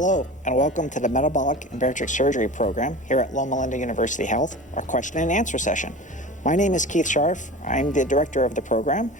Hello, and welcome to the Metabolic and Bariatric Surgery program here at Loma University Health, our question and answer session. My name is Keith Scharf. I'm the director of the program,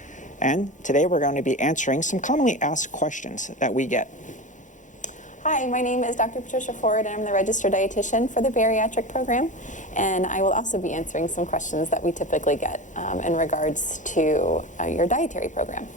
and today we're going to be answering some commonly asked questions that we get. Hi, my name is Dr. Patricia Ford, and I'm the registered dietitian for the bariatric program, and I will also be answering some questions that we typically get in regards to your dietary program.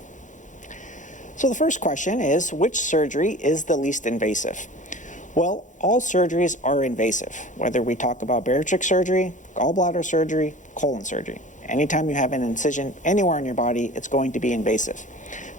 So the first question is, which surgery is the least invasive? Well, all surgeries are invasive, whether we talk about bariatric surgery, gallbladder surgery, colon surgery. Anytime you have an incision anywhere in your body, it's going to be invasive.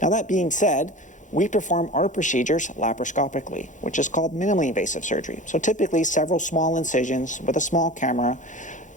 Now that being said, we perform our procedures laparoscopically, which is called minimally invasive surgery. So typically several small incisions with a small camera.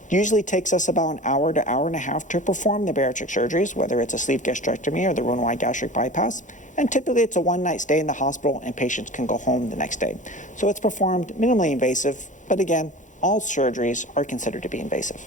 Usually takes us about an hour to hour and a half to perform the bariatric surgeries, whether it's a sleeve gastrectomy or the Roux-en-Y gastric bypass. And typically it's a one-night stay in the hospital and patients can go home the next day. So it's performed minimally invasive, but again, all surgeries are considered to be invasive.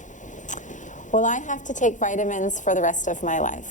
Well, I have to take vitamins for the rest of my life.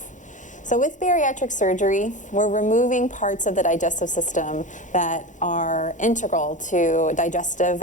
So with bariatric surgery, we're removing parts of the digestive system that are integral to digestion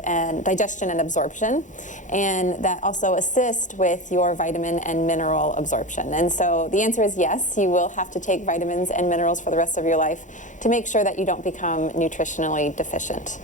and absorption, and that also assist with your vitamin and mineral absorption. And so the answer is yes, you will have to take vitamins and minerals for the rest of your life to make sure that you don't become nutritionally deficient.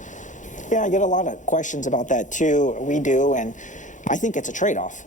Yeah, I get a lot of questions about that too. We do, and I think it's a trade-off.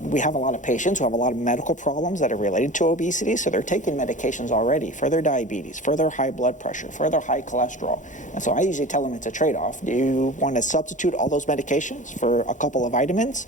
We have a lot of patients who have a lot of medical problems that are related to obesity, so they're taking medications already for their diabetes, for their high blood pressure, for their high cholesterol. And so I usually tell them it's a trade-off. Do you want to substitute all those medications for a couple of vitamins?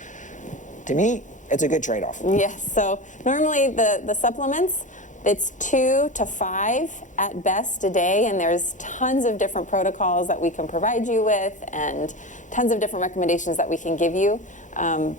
To me, it's a good trade-off. Yes, so normally the supplements, it's 2 to 5 at best a day, and there's tons of different protocols that we can provide you with and tons of different recommendations that we can give you.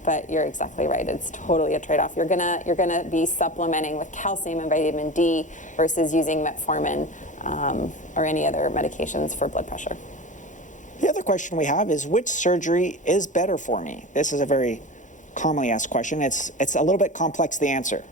But you're exactly right, it's totally a trade-off. You're gonna be supplementing with calcium and vitamin D versus using metformin or any other medications for blood pressure. The other question we have is, which surgery is better for me? This is a very commonly asked question. It's a little bit complex, the answer.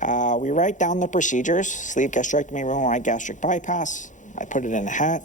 We write down the procedures: sleeve gastrectomy, Roux-en-Y gastric bypass. I put it in a hat.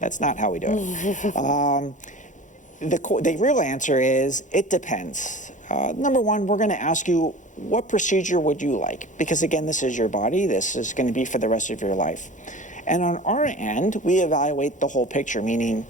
That's not how we do it. The real answer is, it depends. Number one, we're going to ask you, what procedure would you like? Because again, this is your body. This is going to be for the rest of your life. And on our end, we evaluate the whole picture, meaning,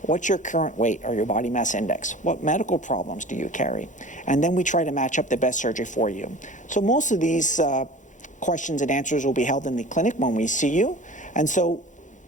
what's your current weight or your body mass index? What medical problems do you carry? And then we try to match up the best surgery for you. So most of these questions and answers will be held in the clinic when we see you. And so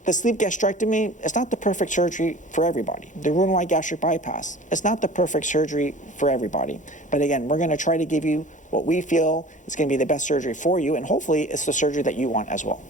the sleeve gastrectomy is not the perfect surgery for everybody. The Roux-en-Y gastric bypass is not the perfect surgery for everybody. But again, we're going to try to give you what we feel is going to be the best surgery for you, and hopefully it's the surgery that you want as well.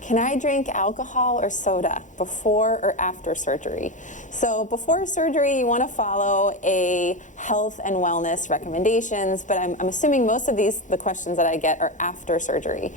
Can I drink alcohol or soda before or after surgery? So before surgery, you want to follow a health and wellness recommendations, but I'm assuming most of the questions that I get are after surgery.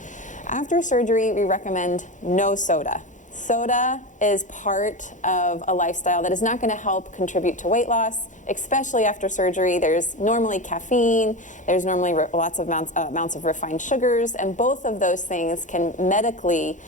After surgery, we recommend no soda. Soda is part of a lifestyle that is not going to help contribute to weight loss, especially after surgery. There's normally caffeine, there's normally lots of amounts of refined sugars, and both of those things can medically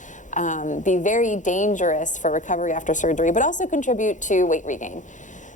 be very dangerous for recovery after surgery, but also contribute to weight regain.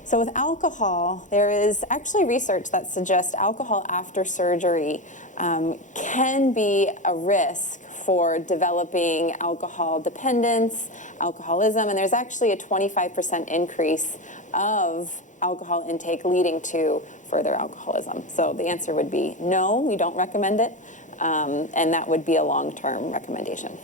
So with alcohol, there is actually research that suggests alcohol after surgery can be a risk for developing alcohol dependence, alcoholism, and there's actually a 25% increase of alcohol intake leading to further alcoholism. So the answer would be no, we don't recommend it, and that would be a long-term recommendation.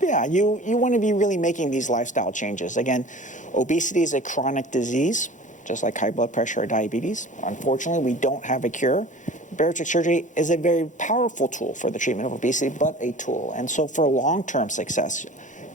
Yeah, you want to be really making these lifestyle changes. Again, obesity is a chronic disease, just like high blood pressure or diabetes. Unfortunately, we don't have a cure. Bariatric surgery is a very powerful tool for the treatment of obesity, but a tool. And so for long-term success,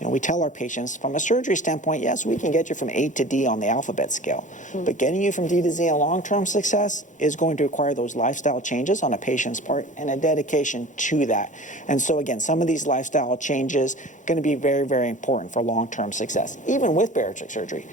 we tell our patients, from a surgery standpoint, yes, we can get you from A to D on the alphabet scale, but getting you from D to Z in long-term success is going to require those lifestyle changes on a patient's part and a dedication to that. And so again, some of these lifestyle changes are going to be very, very important for long-term success. Even with bariatric surgery,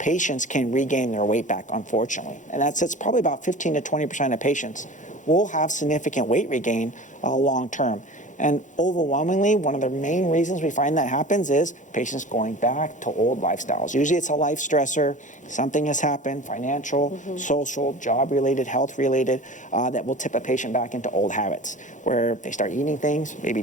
patients can regain their weight back, unfortunately. And it's probably about 15 to 20% of patients will have significant weight regain long-term. And overwhelmingly, one of the main reasons we find that happens is patients going back to old lifestyles. Usually it's a life stressor, something has happened, financial, social, job-related, health-related, that will tip a patient back into old habits, where they start eating things, maybe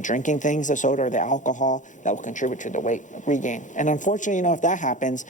drinking things, the soda or the alcohol, that will contribute to the weight regain. And unfortunately, if that happens,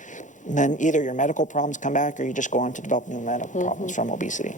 then either your medical problems come back or you just go on to develop new medical problems from obesity.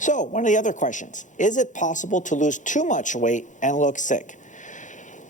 So one of the other questions, is it possible to lose too much weight and look sick?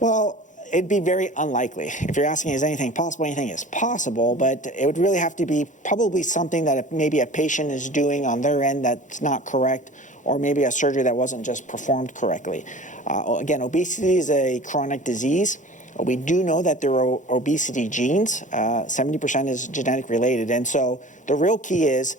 Well, it'd be very unlikely. If you're asking is anything possible, anything is possible, but it would really have to be probably something that maybe a patient is doing on their end that's not correct, or maybe a surgery that wasn't just performed correctly. Again, obesity is a chronic disease. We do know that there are obesity genes. 70% is genetic related. And so the real key is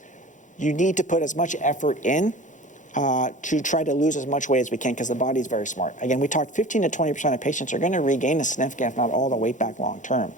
you need to put as much effort in to try to lose as much weight as we can, because the body is very smart. Again, we talked 15 to 20% of patients are going to regain a significant, if not all, the weight back long term.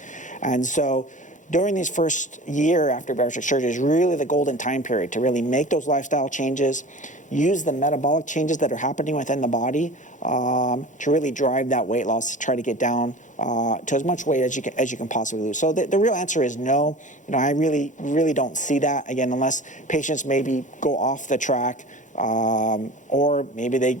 And so during these first year after bariatric surgery is really the golden time period to really make those lifestyle changes, use the metabolic changes that are happening within the body to really drive that weight loss, to try to get down to as much weight as you can possibly lose. So the real answer is no. I really don't see that, again, unless patients maybe go off the track, or maybe they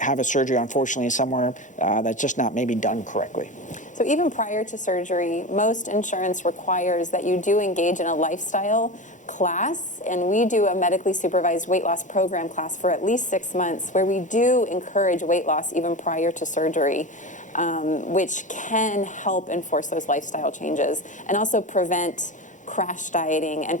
have a surgery, unfortunately, somewhere that's just not maybe done correctly. So even prior to surgery, most insurance requires that you do engage in a lifestyle class, and we do a medically supervised weight loss program class for at least 6 months, where we do encourage weight loss even prior to surgery, which can help enforce those lifestyle changes and also prevent crash dieting and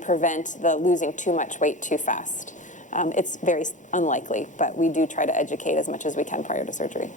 prevent the losing too much weight too fast. It's very unlikely, but we do try to educate as much as we can prior to surgery.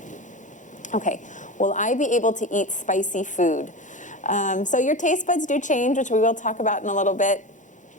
Okay, will I be able to eat spicy food? So your taste buds do change, which we will talk about in a little bit.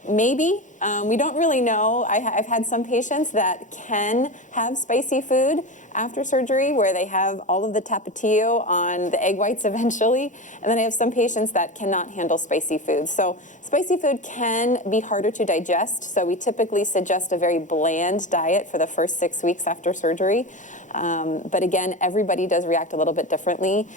Maybe. We don't really know. I've had some patients that can have spicy food after surgery, where they have all of the tapatio on the egg whites eventually. And then I have some patients that cannot handle spicy food. So spicy food can be harder to digest. So we typically suggest a very bland diet for the first 6 weeks after surgery. But again, everybody does react a little bit differently.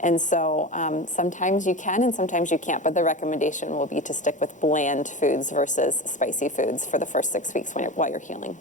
And so sometimes you can and sometimes you can't. But the recommendation will be to stick with bland foods versus spicy foods for the first 6 weeks while you're healing.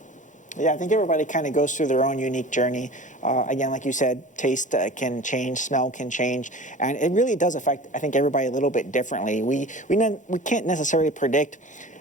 Yeah, I think everybody kind of goes through their own unique journey. Again, like you said, taste can change, smell can change, and it really does affect, I think, everybody a little bit differently. We can't necessarily predict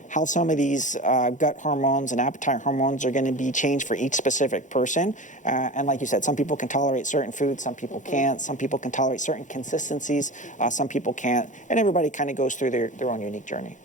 how some of these gut hormones and appetite hormones are going to be changed for each specific person. And like you said, some people can tolerate certain foods, some people can't. Some people can tolerate certain consistencies, some people can't. And everybody kind of goes through their own unique journey.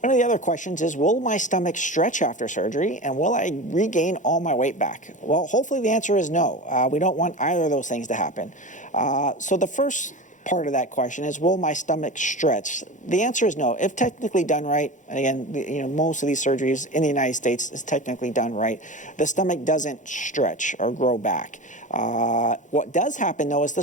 One of the other questions is, will my stomach stretch after surgery, and will I regain all my weight back? Well, hopefully the answer is no. We don't want either of those things to happen. So the first part of that question is, will my stomach stretch? The answer is no. If technically done right, and again, most of these surgeries in the United States is technically done right, the stomach doesn't stretch or grow back. What does happen, though, is the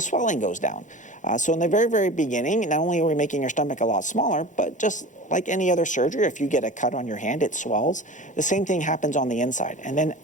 swelling goes down. So in the very, very beginning, not only are we making your stomach a lot smaller, but just like any other surgery, if you get a cut on your hand, it swells. The same thing happens on the inside. And then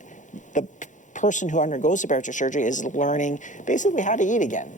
the person who undergoes the bariatric surgery is learning basically how to eat again.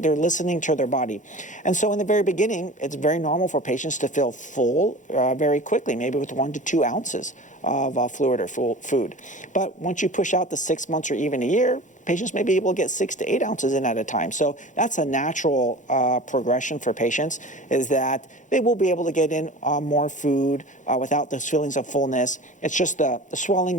They're listening to their body. And so in the very beginning, it's very normal for patients to feel full very quickly, maybe with 1 to 2 ounces of fluid or food. But once you push out to 6 months or even a year, patients may be able to get 6 to 8 ounces in at a time. So that's a natural progression for patients, is that they will be able to get in more food without those feelings of fullness. It's just the swelling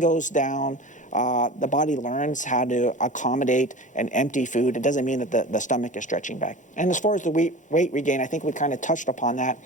goes down. The body learns how to accommodate and empty food. It doesn't mean that the stomach is stretching back. And as far as the weight regain, I think we kind of touched upon that.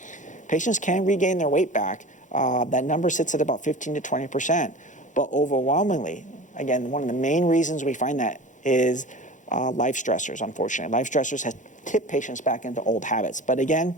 Patients can regain their weight back. That number sits at about 15 to 20%. But overwhelmingly, again, one of the main reasons we find that is life stressors, unfortunately. Life stressors have tipped patients back into old habits. But again,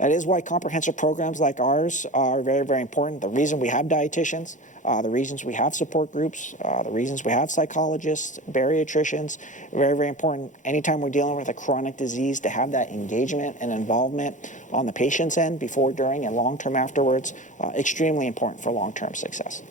that is why comprehensive programs like ours are very, very important. The reason we have dietitians, the reasons we have support groups, the reasons we have psychologists, bariatricians, very, very important. Anytime we're dealing with a chronic disease, to have that engagement and involvement on the patient's end, before, during, and long-term afterwards, extremely important for long-term success.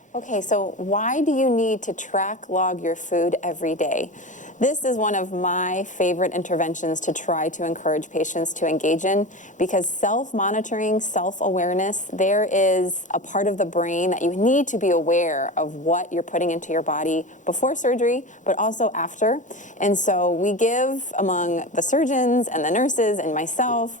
Okay, so why do you need to track log your food every day? This is one of my favorite interventions to try to encourage patients to engage in, because self-monitoring, self-awareness, there is a part of the brain that you need to be aware of what you're putting into your body before surgery, but also after. And so we give, among the surgeons and the nurses and myself,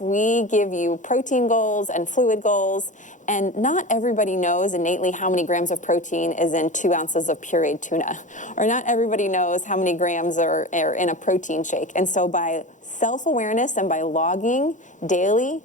we give you protein goals and fluid goals. And not everybody knows innately how many grams of protein is in 2 ounces of pureed tuna, or not everybody knows how many grams are in a protein shake. And so by self-awareness and by logging daily,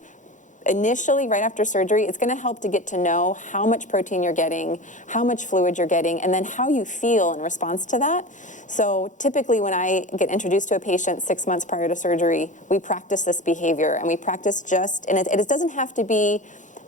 initially right after surgery, it's going to help to get to know how much protein you're getting, how much fluid you're getting, and then how you feel in response to that. So typically when I get introduced to a patient 6 months prior to surgery, we practice this behavior, and we practice and it doesn't have to be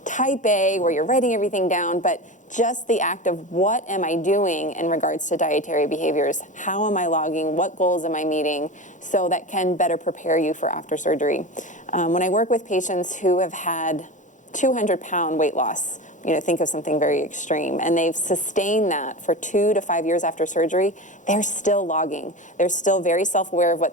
type A where you're writing everything down, but just the act of what am I doing in regards to dietary behaviors? How am I logging? What goals am I meeting? So that can better prepare you for after surgery. When I work with patients who have had 200-pound weight loss, think of something very extreme, and they've sustained that for 2 to 5 years after surgery, they're still logging. They're still very self-aware of what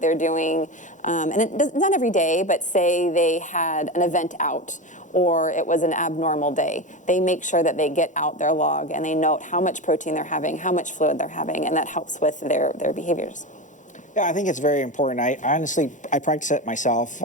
they're doing. And not every day, but say they had an event out, or it was an abnormal day. They make sure that they get out their log and they note how much protein they're having, how much fluid they're having, and that helps with their behaviors. Yeah, I think it's very important. I honestly practice it myself.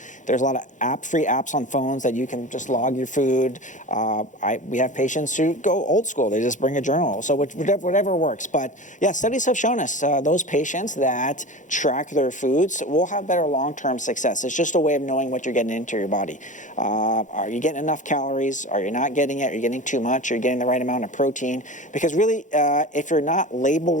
There's a lot of free apps on phones that you can just log your food. We have patients who go old school. They just bring a journal. So whatever works. But yeah, studies have shown us those patients that track their foods will have better long-term success. It's just a way of knowing what you're getting into your body. Are you getting enough calories? Are you not getting it? Are you getting too much? Are you getting the right amount of protein? Because really, if you're not label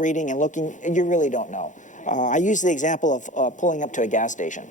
reading and looking, you really don't know. I use the example of pulling up to a gas station.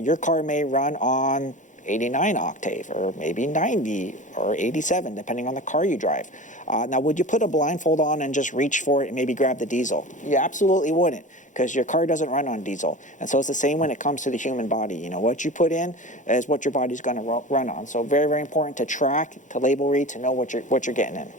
Your car may run on 89 octave, or maybe 90 or 87, depending on the car you drive. Now, would you put a blindfold on and just reach for it and maybe grab the diesel? You absolutely wouldn't, because your car doesn't run on diesel. And so it's the same when it comes to the human body. What you put in is what your body's going to run on. So very, very important to track, to label read, to know what you're getting in.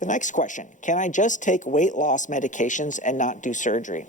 The next question, can I just take weight loss medications and not do surgery?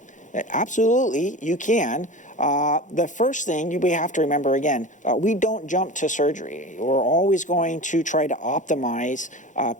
Absolutely, you can. The first thing we have to remember, again, we don't jump to surgery. We're always going to try to optimize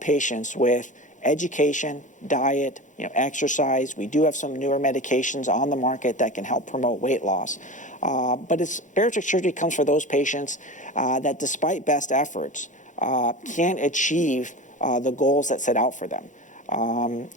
patients with education, diet, exercise. We do have some newer medications on the market that can help promote weight loss. But bariatric surgery comes for those patients that, despite best efforts, can't achieve the goals that set out for them.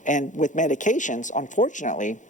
And with medications, unfortunately,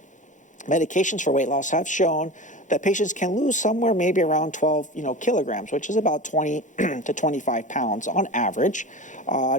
medications for weight loss have shown that patients can lose somewhere maybe around 12 kilograms, which is about 20 to 25 pounds on average,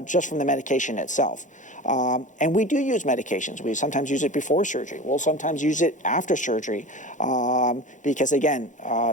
just from the medication itself. And we do use medications. We sometimes use it before surgery. We'll sometimes use it after surgery because, again,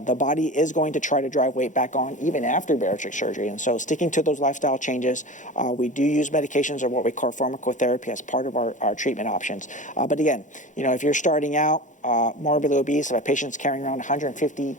the body is going to try to drive weight back on even after bariatric surgery. And so sticking to those lifestyle changes, we do use medications, or what we call pharmacotherapy, as part of our treatment options. But again, if you're starting out morbidly obese, if a patient's carrying around 150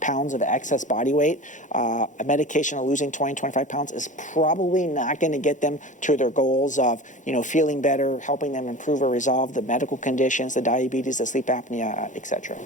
pounds of excess body weight, a medication of losing 20, 25 pounds is probably not going to get them to their goals of, feeling better, helping them improve or resolve the medical conditions, the diabetes, the sleep apnea, etc.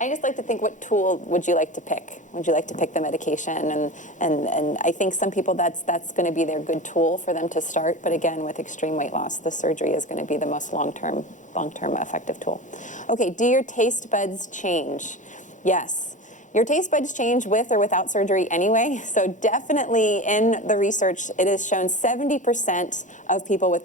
I just like to think, what tool would you like to pick? Would you like to pick the medication? And I think some people, that's going to be their good tool for them to start. But again, with extreme weight loss, the surgery is going to be the most long-term effective tool. Okay, do your taste buds change? Yes. Your taste buds change with or without surgery anyway. So definitely in the research, it has shown 70% of people with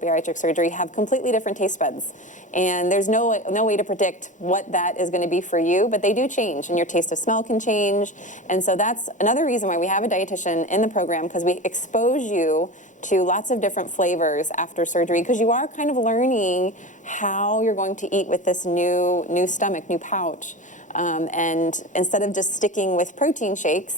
bariatric surgery have completely different taste buds. And there's no way to predict what that is going to be for you, but they do change, and your taste of smell can change. And so that's another reason why we have a dietitian in the program, because we expose you to lots of different flavors after surgery, because you are kind of learning how you're going to eat with this new stomach, new pouch. And instead of just sticking with protein shakes,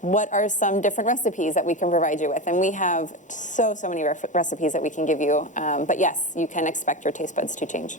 what are some different recipes that we can provide you with? And we have so many recipes that we can give you. But yes, you can expect your taste buds to change.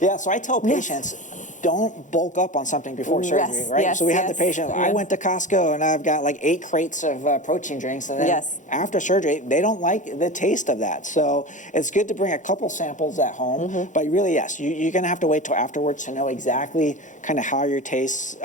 Yeah, so I tell patients, don't bulk up on something before Yes, surgery, right? yes, So we have the yes. patient, I went to Costco and I've got like 8 crates of protein drinks, and then Yes. after surgery, they don't like the taste of that. So it's good to bring a couple samples at home, but really, yes, you're gonna have to wait till afterwards to know exactly kind of how your taste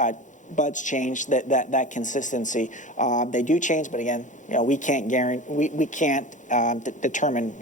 buds change, that consistency. They do change, but again, we can't guarantee, we can't determine,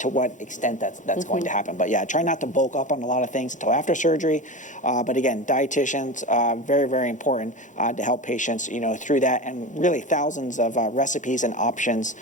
to what extent that's going to happen. But yeah, try not to bulk up on a lot of things until after surgery. But again, dietitians, very, very important to help patients, through that, and really thousands of recipes and options.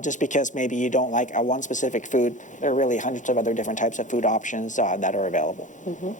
Just because maybe you don't like one specific food, there are really hundreds of other different types of food options that are available.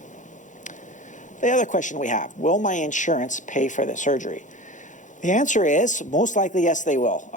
The other question we have, will my insurance pay for the surgery? The answer is most likely yes, they will.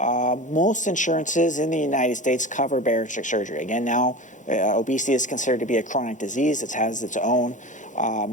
Most insurances in the United States cover bariatric surgery. Again, now obesity is considered to be a chronic disease. It has its own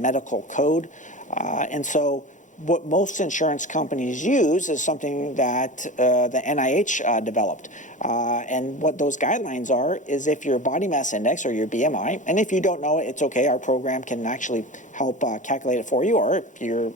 medical code. And so what most insurance companies use is something that the NIH developed. And what those guidelines are is if your body mass index or your BMI, and if you don't know it, it's okay. Our program can actually help calculate it for you, or if you're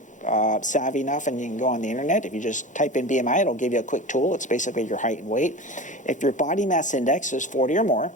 savvy enough and you can go on the internet, if you just type in BMI, it'll give you a quick tool. It's basically your height and weight. If your body mass index is 40 or more,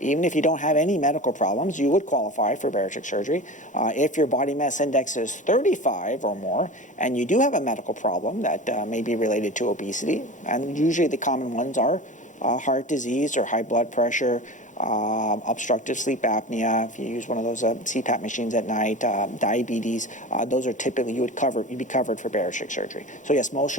even if you don't have any medical problems, you would qualify for bariatric surgery. If your body mass index is 35 or more, and you do have a medical problem that may be related to obesity, and usually the common ones are heart disease or high blood pressure, obstructive sleep apnea, if you use one of those CPAP machines at night, diabetes, those are typically you'd be covered for bariatric surgery. So yes, most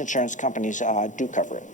insurance companies do cover it.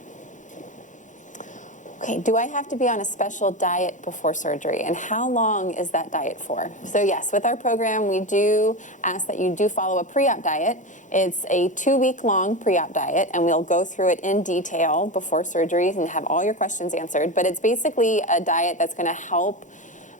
Okay, do I have to be on a special diet before surgery, and how long is that diet for? So yes, with our program, we do ask that you do follow a pre-op diet. It's a 2-week-long pre-op diet, and we'll go through it in detail before surgery and have all your questions answered. But it's basically a diet that's going to help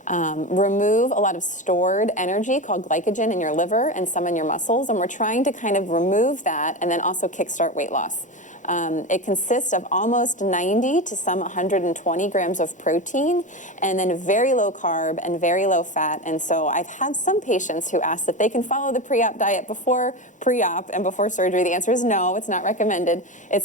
remove a lot of stored energy called glycogen in your liver and some in your muscles, and we're trying to kind of remove that and then also kickstart weight loss. It consists of almost 90 to some 120 grams of protein, and then very low carb and very low fat. And so I've had some patients who asked if they can follow the pre-op diet before pre-op and before surgery. The answer is no, it's not recommended. It's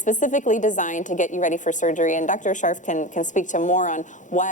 specifically designed to get you ready for surgery, and Dr. Scharf can speak to more on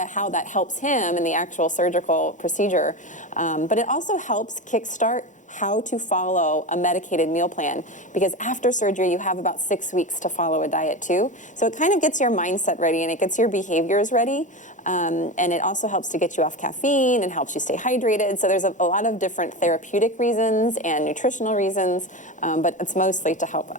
how that helps him in the actual surgical procedure. But it also helps kickstart how to follow a medicated meal plan, because after surgery you have about 6 weeks to follow a diet too. So it kind of gets your mindset ready and it gets your behaviors ready, and it also helps to get you off caffeine and helps you stay hydrated. So there's a lot of different therapeutic reasons and nutritional reasons, but it's mostly to help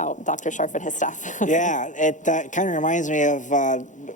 out Dr. Scharf and his staff. Yeah, it kind of reminds me of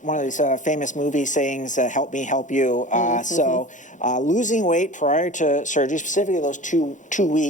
one of these famous movie sayings, help me help you. So losing weight prior to surgery, specifically those two weeks,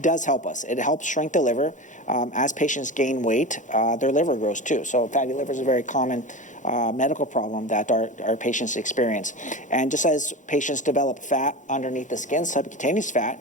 does help us. It helps shrink the liver. As patients gain weight, their liver grows too. So fatty liver is a very common medical problem that our patients experience. And just as patients develop fat underneath the skin, subcutaneous fat,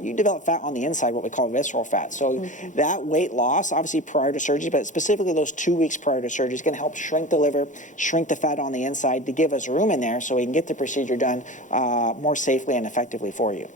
you develop fat on the inside, what we call visceral fat. So that weight loss, obviously prior to surgery, but specifically those 2 weeks prior to surgery, is going to help shrink the liver, shrink the fat on the inside to give us room in there so we can get the procedure done more safely and effectively for you.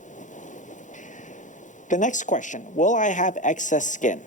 The next question, will I have excess skin?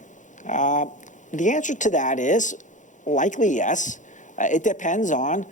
The answer to that is likely yes. It depends on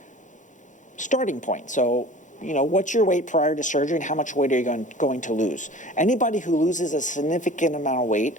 starting point. So, what's your weight prior to surgery and how much weight are you going to lose? Anybody who loses a significant amount of weight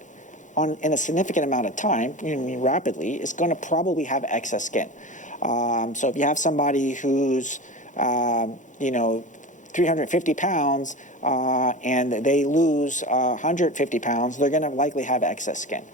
in a significant amount of time, rapidly, is going to probably have excess skin. So if you have somebody who's, 350 pounds and they lose 150 pounds, they're going to likely have excess skin.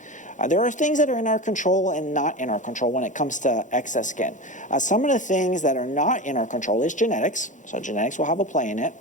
There are things that are in our control and not in our control when it comes to excess skin. Some of the things that are not in our control is genetics. So genetics will have a play in it.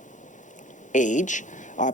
Age.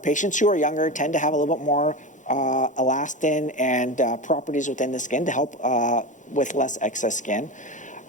Patients who are younger tend to have a little bit more elastin and properties within the skin to help with less excess skin.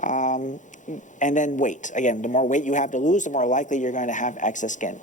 And then weight. Again, the more weight you have to lose, the more likely you're going to have excess skin.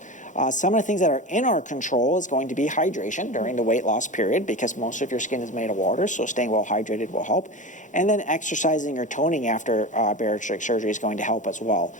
Some of the things that are in our control is going to be hydration during the weight loss period, because most of your skin is made of water, so staying well hydrated will help. And then exercising or toning after bariatric surgery is going to help as well.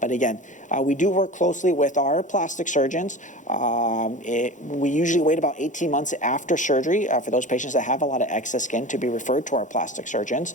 But again, we do work closely with our plastic surgeons. We usually wait about 18 months after surgery for those patients that have a lot of excess skin to be referred to our plastic surgeons,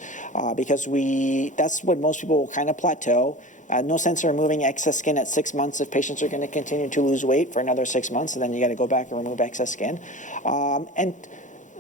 because that's when most people will kind of plateau. No sense in removing excess skin at 6 months if patients are going to continue to lose weight for another 6 months, and then you got to go back and remove excess skin. And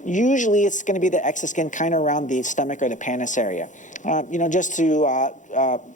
usually it's going to be the excess skin kind of around the stomach or the pannus area. Just to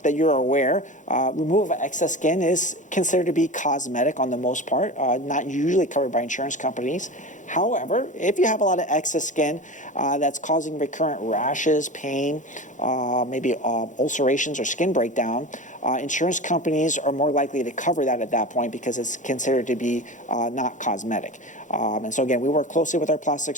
that you're aware, removal of excess skin is considered to be cosmetic on the most part, not usually covered by insurance companies. However, if you have a lot of excess skin that's causing recurrent rashes, pain, maybe ulcerations or skin breakdown, insurance companies are more likely to cover that at that point because it's considered to be not cosmetic. And so again, we work closely with our plastic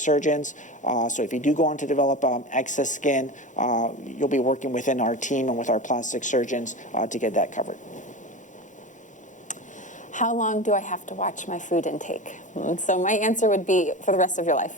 surgeons. So if you do go on to develop excess skin, you'll be working within our team and with our plastic surgeons to get that covered. How long do I have to watch my food intake? So my answer would be for the rest of your life.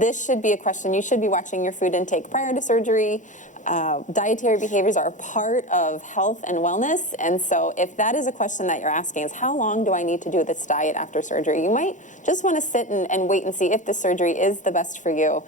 This should be a question. You should be watching your food intake prior to surgery. Dietary behaviors are a part of health and wellness. And so if that is a question that you're asking is how long do I need to do this diet after surgery? You might just want to sit and wait and see if the surgery is the best for you.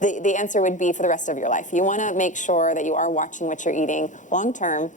The answer would be for the rest of your life. You want to make sure that you are watching what you're eating long term.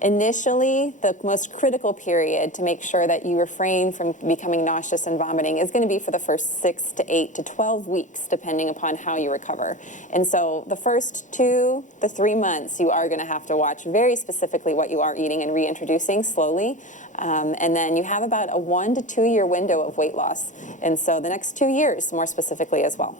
Initially, the most critical period to make sure that you refrain from becoming nauseous and vomiting is going to be for the first 6 to 8 to 12 weeks, depending upon how you recover. And so the first 2 to 3 months, you are going to have to watch very specifically what you are eating and reintroducing slowly. And then you have about a 1 to 2 year window of weight loss. And so the next 2 years, more specifically as well.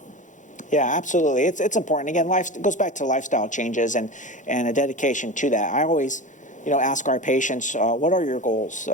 Yeah, absolutely. It's important. Again, it goes back to lifestyle changes and a dedication to that. I always ask our patients, what are your goals?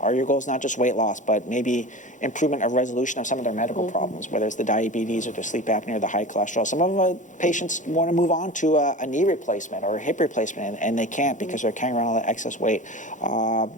Are your goals not just weight loss, but maybe improvement of resolution of some of their medical problems, whether it's the diabetes or the sleep apnea or the high cholesterol? Some of my patients want to move on to a knee replacement or a hip replacement, and they can't because they're carrying around all that excess weight.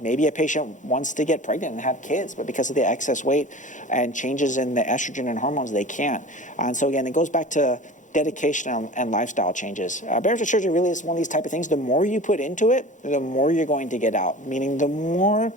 Maybe a patient wants to get pregnant and have kids, but because of the excess weight and changes in the estrogen and hormones, they can't. And so again, it goes back to dedication and lifestyle changes. Bariatric surgery really is one of these type of things. The more you put into it, the more you're going to get out. Meaning the more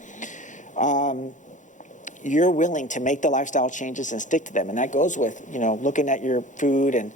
you're willing to make the lifestyle changes and stick to them. And that goes with, looking at your food and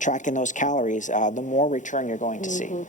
tracking those calories, the more return you're going to see.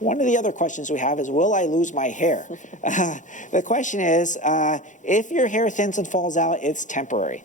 One of the other questions we have is, will I lose my hair? The question is, if your hair thins and falls out, it's temporary.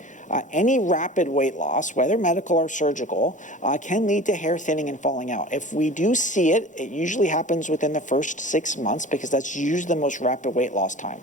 Any rapid weight loss, whether medical or surgical, can lead to hair thinning and falling out. If we do see it, it usually happens within the first 6 months because that's usually the most rapid weight loss time.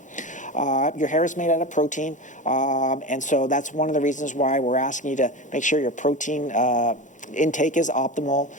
Your hair is made out of protein, and so that's one of the reasons why we're asking you to make sure your protein intake is optimal.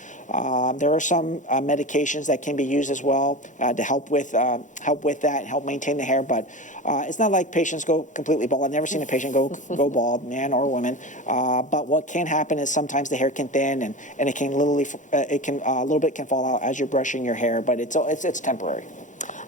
There are some medications that can be used as well to help with that and help maintain the hair, but it's not like patients go completely bald. I've never seen a patient go bald, man or woman. But what can happen is sometimes the hair can thin and it can literally a little bit can fall out as you're brushing your hair, but it's temporary.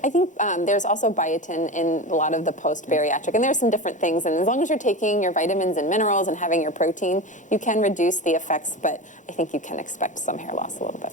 I think there's also biotin in a lot of the post-bariatric, and there's some different things. And as long as you're taking your vitamins and minerals and having your protein, you can reduce the effects, but I think you can expect some hair loss a little bit.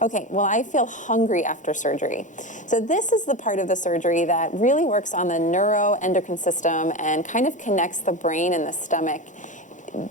Okay, well, I feel hungry after surgery. So this is the part of the surgery that really works on the neuroendocrine system and kind of connects the brain and the stomach.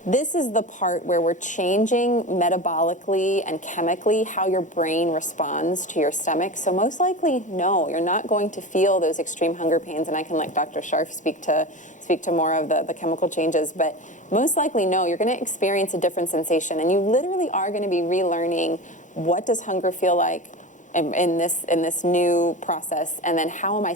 This is the part where we're changing metabolically and chemically how your brain responds to your stomach. So most likely, no, you're not going to feel those extreme hunger pains. And I can let Dr. Scharf speak to more of the chemical changes. But most likely, no, you're going to experience a different sensation. And you literally are going to be relearning what does hunger feel like in this new process, and then how am I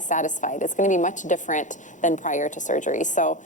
satisfied? It's going to be much different than prior to surgery. So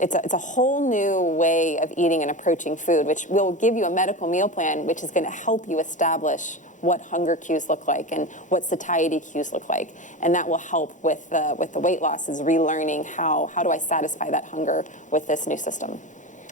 it's a whole new way of eating and approaching food, which will give you a medical meal plan, which is going to help you establish what hunger cues look like and what satiety cues look like, and that will help with the weight loss. Is relearning how do I satisfy that hunger with this new system.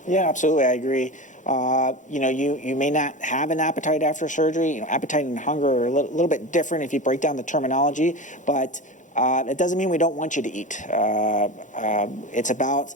Yeah, absolutely, I agree. You may not have an appetite after surgery. Appetite and hunger are a little bit different if you break down the terminology, but It doesn't mean we don't want you to eat. It's about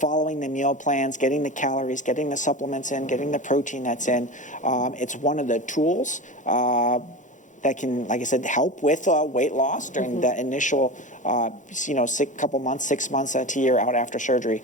following the meal plans, getting the calories, getting the supplements in, getting the protein that's in. It's one of the tools that can, like I said, help with weight loss during the initial, couple months, 6 months to a year out after surgery.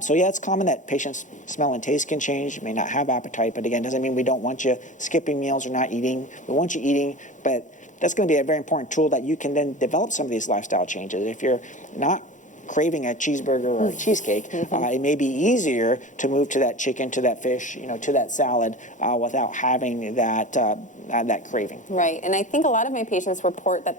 So yeah, it's common that patients' smell and taste can change. You may not have appetite, but again, doesn't mean we don't want you skipping meals or not eating. We want you eating, but that's going to be a very important tool that you can then develop some of these lifestyle changes. If you're not craving a cheeseburger or a cheesecake, it may be easier to move to that chicken, to that fish, to that salad without having that craving. Right, and I think a lot of my patients report that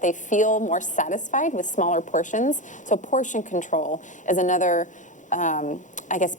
they feel more satisfied with smaller portions. So portion control is another,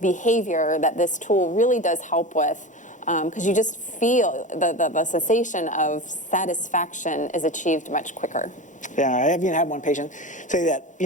behavior that this tool really does help with. Because you just feel the sensation of satisfaction is achieved much quicker. Yeah, I even had one patient say that,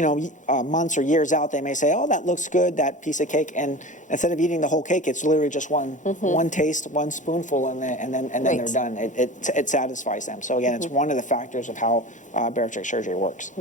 months or years out, they may say, oh, that looks good, that piece of cake. And instead of eating the whole cake, it's literally just one taste, one spoonful, and then Right. they're done. It satisfies them. So again, it's one of the factors of how bariatric surgery works.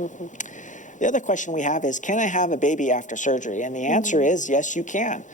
The other question we have is, can I have a baby after surgery? And the answer is, yes, you can.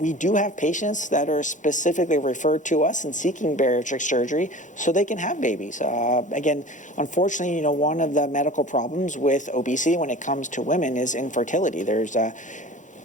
We do have patients that are specifically referred to us and seeking bariatric surgery so they can have babies. Again, unfortunately, one of the medical problems with obesity when it comes to women is infertility. There's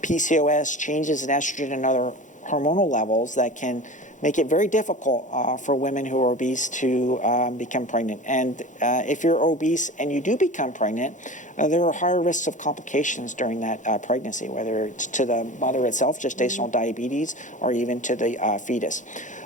PCOS, changes in estrogen and other hormonal levels that can make it very difficult for women who are obese to become pregnant. And if you're obese and you do become pregnant, there are higher risks of complications during that pregnancy, whether it's to the mother itself, gestational diabetes, or even to the fetus.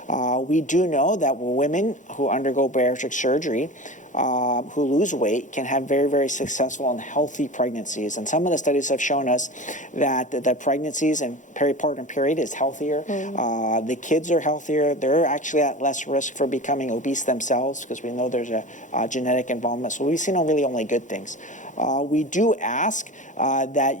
We do know that women who undergo bariatric surgery who lose weight can have very, very successful and healthy pregnancies. And some of the studies have shown us that the pregnancies and peripartum period is healthier. The kids are healthier. They're actually at less risk for becoming obese themselves because we know there's a genetic involvement. So we've seen really only good things. We do ask that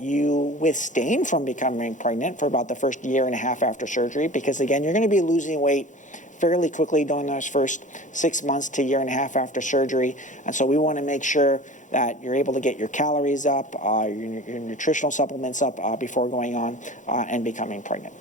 you abstain from becoming pregnant for about the first year and a half after surgery because, again, you're going to be losing weight fairly quickly during those first 6 months to a year and a half after surgery. And so we want to make sure that you're able to get your calories up, your nutritional supplements up before going on and becoming pregnant.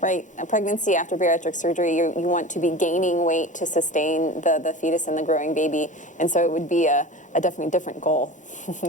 Right. A pregnancy after bariatric surgery, you want to be gaining weight to sustain the fetus and the growing baby. And so it would be a definitely different goal,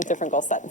different goal set.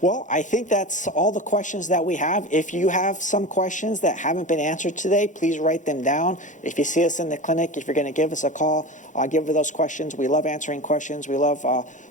Well, I think that's all the questions that we have. If you have some questions that haven't been answered today, please write them down. If you see us in the clinic, if you're going to give us a call, give us those questions. We love answering questions. We love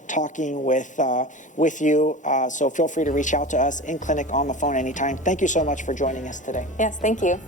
talking with you. So feel free to reach out to us in clinic, on the phone, anytime. Thank you so much for joining us today. Yes, thank you.